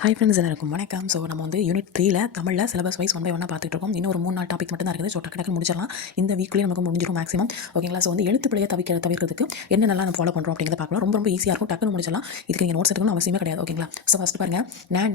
Hi friends, எல்லாருக்கும் வணக்கம். So நம்ம வந்து யூனிட் 3ல தமிழில் சிலபஸ் வைஸ் ஒன் பை ஒன்னாக பார்த்துட்டு இருக்கோம். இன்னும் ஒரு 3-4 டாபிக் மட்டும் தான் இருக்குது. ஸோ டக்கு முடிச்சிடலாம். இந்த வீக்லேயே நமக்கு முடிஞ்சிடும் மேக்ஸிமம். ஓகேங்களா? ஸோ வந்து எழுத்து பிழையை தவிர்க்கிறதுக்கு என்னென்னலாம் நம்ம ஃபாலோ பண்ணுறோம் அப்படிங்கிறத பார்க்கலாம். ரொம்ப ஈஸியாக இருக்கும். டக்குன்னு முடிச்சிடலாம். இதுக்கு நீங்கள் நோட்ஸ் எடுக்கணும் அவசியமே கிடையாது. ஓகேங்களா? ஸோ ஃபஸ்ட்டு பாருங்கள், ந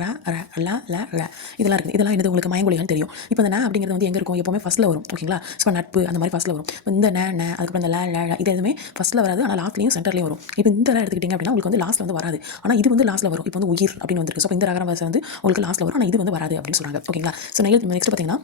ர ர ல ல ல இதெல்லாம் இருக்குது. இதெல்லாம் என்னது உங்களுக்கு மயங்கொலிகள்னு தெரியும். இப்போ இந்த ந அப்படிங்கிறது வந்து எங்கே இருக்கும்? எப்போவுமே ஃபஸ்ட்டில் வரும். ஓகேங்களா? ஸோ நட்பு அந்த மாதிரி ஃபஸ்ட்டில் வரும். இந்த ந அதுக்கப்புறம் இந்த ல இது எதுவுமே ஃபஸ்ட்டில் வராது. ஆனால் லாஸ்ட்லையும் சென்டர்லையும் வரும். இப்போ இந்த எடுத்துக்கிட்டிங்க அப்படின்னா உங்களுக்கு வந்து லாஸ்ட்டில் வந்து வராது. ஆனால் இது வந்து லாஸ்ட்டில் வரும். இப்போ வந்து உயிர் அப்படின்னு வந்துருக்கு. ஸோ இந்த ரகரம் வந்து உங்களுக்கு லாஸ்ட்ல வரும். ஆனால் இது வந்து வராது அப்படின்னு சொல்றாங்க. ஓகேங்களா? ஸோ நெக்ஸ்ட் பார்த்தீங்கன்னா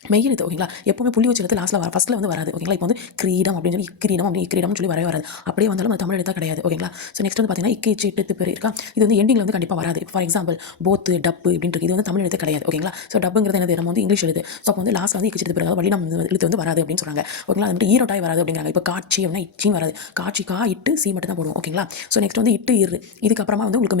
மெய்யெழுத்து. ஓகேங்களா? எப்பவுமே புள்ளி வச்சு எழுத்து லாஸ்ட்ல ஃபர்ஸ்ட்ல வந்து வராது. ஓகேங்களா? இப்போ வந்து கிரீடம் அப்படின்னு சொல்லி கிரீடம் அப்படி கிரீடம்னு சொல்லி வரவே வராது. அப்படியே வந்தாலும் அது தமிழ் எழுத்தா கிடையாது. ஓகேங்களா? ஸோ நெக்ஸ்ட் வந்து பார்த்தீங்கன்னா இக்கு இச்சு இட்டு பேர் இருக்கா, இது வந்து எண்டிங்ல வந்து கண்டிப்பாக வராது. ஃபார் எக்ஸாம்பிள் போத்து டப்பு இப்படின்ட்டு இது வந்து தமிழ் எழுத்து கிடையாது. ஓகேங்களா? ஸோ டப்புங்கிறது என்னது, நம்ம வந்து இங்கிலீஷ் எழுத்து. ஸோ அப்போ வந்து லாஸ்ட்ல வந்து இக்கு இச்சு பிறகு வழினம் எழுத்து வந்து வராது அப்படின்னு சொல்றாங்க. ஓகேங்களா? அது மட்டும் ஈரோட்டாய் வராது அப்படிங்கிறாங்க. இப்போ காட்சி அப்படின்னா இச்சின்னு வராது. காட்சி கா இட்டு சி மட்டும் தான் போடுவோம். ஓகேங்களா? ஸோ நெக்ஸ்ட் வந்து இட்டு இரு இதுக்கப்புறமா வந்து உங்களுக்கு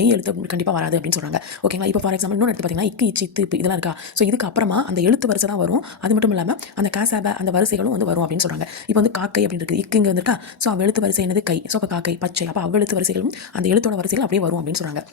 மெய் எழுத்து கண்டிப்பாக வராது அப்படின்னு சொல்றாங்க. ஓகேங்களா? இப்போ ஃபார் எக்ஸாம்பிள் இன்னொன்று எடுத்து பார்த்தீங்கன்னா இக்கு இச்சு இத்து இதெல்லாம் இருக்கா, ஸோ இதுக்கு அப்புறமா அந்த எழுத்து வரிசை தான் வரும். அது மட்டும் இல்லாமல் அந்த காசாப அந்த வரிசைகளும் வந்து வரும் அப்படின்னு சொல்றாங்க. இப்போ வந்து காக்கை அப்படின்னு இருக்குது, இக்குங்க வந்துருக்கா, ஸோ எழுத்து வரிசை என்னது கை. ஸோ அப்போ காக்கை பச்சை, அப்போ எழுத்து வரிசைகளும் அந்த எழுத்தோட வரிசைகள் அப்படியே வரும் அப்படின்னு சொல்றாங்க.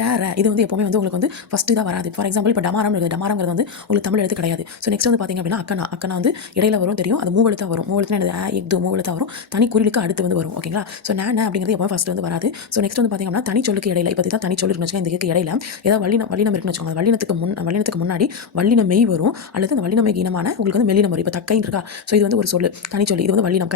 டேர இது வந்து எப்பவுமே வந்து உங்களுக்கு வந்து ஃபஸ்ட்டு தான் வராது. ஃபார் எக்ஸாம்பிள் இப்போ டமாரம் இருக்குது. டமாரங்கிறது வந்து உங்களுக்கு தமிழ் எழுத்து கிடையாது. ஸோ நெக்ஸ்ட் வந்து பார்த்தீங்க அப்படின்னா அக்கனா வந்து இடையில வரும் தெரியும். அது மூவெழுத்தா வரும். மூவெழுத்து என்னது இக்து மூவெழுத்தா வரும். தனி குறிலுக்கு அடுத்து வந்து வரும். ஓகேங்களா? ஸோ ந அப்படிங்கிறது எப்பவுமே ஃபஸ்ட்டு வந்து வராது. ஸோ நெக்ஸ்ட் வந்து பார்த்தீங்க அப்படின்னா தனி சொல்லுக்கு இடையில இப்போ தான் தனி சொல்லு இருக்குன்னு வச்சுக்கோங்க. இதுக்கு இடையில ஏதாவது வல்லினம் இருக்குன்னு வச்சுக்கோங்க. வல்லினத்துக்கு முன்னாடி வல்லின மெய் வரும், அல்லது அந்த வல்லின மெய் இனமான உங்களுக்கு வந்து மெல்லினம் வரும். இப்போ தக்கைன்னு இருக்கா, ஸோ இது வந்து ஒரு சொல்லு தனி சொல்லு. இது வந்து வல்லினம்,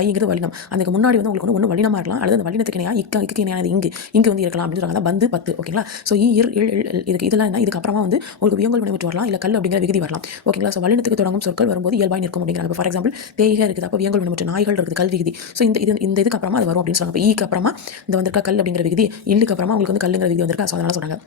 கைங்கிறது வல்லினம். அதுக்கு முன்னாடி வந்து உங்களுக்கு ஒன்று வல்லினமாக இருக்கலாம், அல்லது அந்த வல்லினத்துக்கு இணையாக இக்கு இணையானது இங்கு வந்து இருக்கலாம் அப்படின்னு சொல்றாங்க. பந்து பத்து. ஓகேங்களா? ஸோ இதெல்லாம் என்ன, இதுக்கு அப்புறமா வந்து உங்களுக்கு வியங்கோல் வினைமுற்று வரலாம், இல்லை கல் அப்படிங்கிற விகுதி வரலாம். ஓகேங்களா? ஸோ வல்லினத்துக்கு தொடங்கும் சொற்கள் வரும்போது இயல்பாய் நிற்கும் அப்படிங்கிறாங்க. ஃபார் எக்ஸாம்பிள் தேய்க இருக்குது, அப்போ வியங்கோல் வினைமுற்று. நாய்கள் இருக்குது, கல் விகுதி. ஸோ இந்த இதுக்கு அப்புறமா அது வரும் அப்படின்னு சொல்றாங்க. இப்போ ஈக்கு அப்புறமா இந்த வந்திருக்கா கல் அப்படிங்கிற விகுதி, இல்லுக்கு அப்புறமா உங்களுக்கு வந்து கல்லுங்கிற விகுதி வந்திருக்கா. ஸோ அதனால சொல்றாங்க.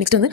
நெக்ஸ்ட் வந்து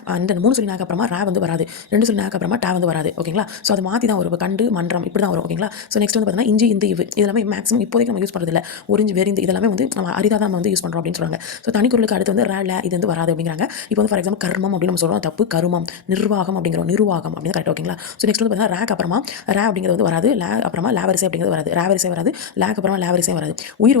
அந்த 3 சொல்லி நாக்கு அப்புறமா ரா வந்து வராது, 2 சொல்லி நாக்கு அப்புறமா டா வந்து வராது. ஓகேங்களா? ஸோ அது மாற்றி தான் வரும். இப்போ கண்டு மன்றம் இப்படி தான் வரும். ஓகேங்களா? ஸோ நெக்ஸ்ட் வந்து பார்த்தீங்கன்னா இஞ்சி இந்த இவு இதெல்லாமே மேக்ஸிமம் இப்போதைக்கு நம்ம யூஸ் பண்ணுறது இல்லை. ஒரிஞ்சு வெறிந்து இதெல்லாமே வந்து நம்ம அரிதாக தான் நம்ம வந்து யூஸ் பண்ணுறோம் அப்படின்னு சொல்றாங்க. ஸோ தனிக்குறளுக்கு அடுத்து வந்து ரா ல இது வந்து வராது அப்படிங்கிறாங்க. இப்போ வந்து ஃபார் எக்ஸாம்பிள் கர்மம் அப்படின்னு நம்ம சொல்கிறோம், தப்பு. கருமம் நிர்வாகம் அப்படிங்கிறோம், நிர்வாகம் அப்படின்னு கரெக்ட். ஓகேங்களா? ஸோ நெக்ஸ்ட் வந்து பார்த்தீங்கன்னா ரேக் அப்புறமா ரா அப்படிங்கிறது வந்து வராது, ல அப்புறமா ல வரிசை அப்படிங்கிறது வராது, ரா வரிசை வராது, லேக் அப்புறமா ல வரிசை வராது. உயிர்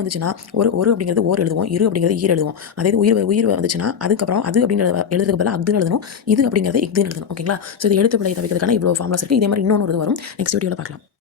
வந்துச்சுன்னா ஒரு அப்படிங்கிறது ஓர் எழுதுவோம், இரு அப்படிங்கிறது ஈர் எழுதுவோம். அதே உயிர் வந்துச்சுன்னா அதுக்கப்புறம் அது அப்படிங்கிறத எழுதுறதுக்கு பதிலாக அக்துன்னு எழுதணும், இது அப்படிங்கிறத இக்துன்னு எழுதணும். ஓகேங்களா? ஸோ இது எழுத்து பிழையை தவிர்க்கிறதுக்கான இவ்வளோ ஃபார்முலாஸ் இருக்குது. இதே மாதிரி இன்னொன்று வரும். நெக்ஸ்ட் வீடியோவில் பார்க்கலாம்.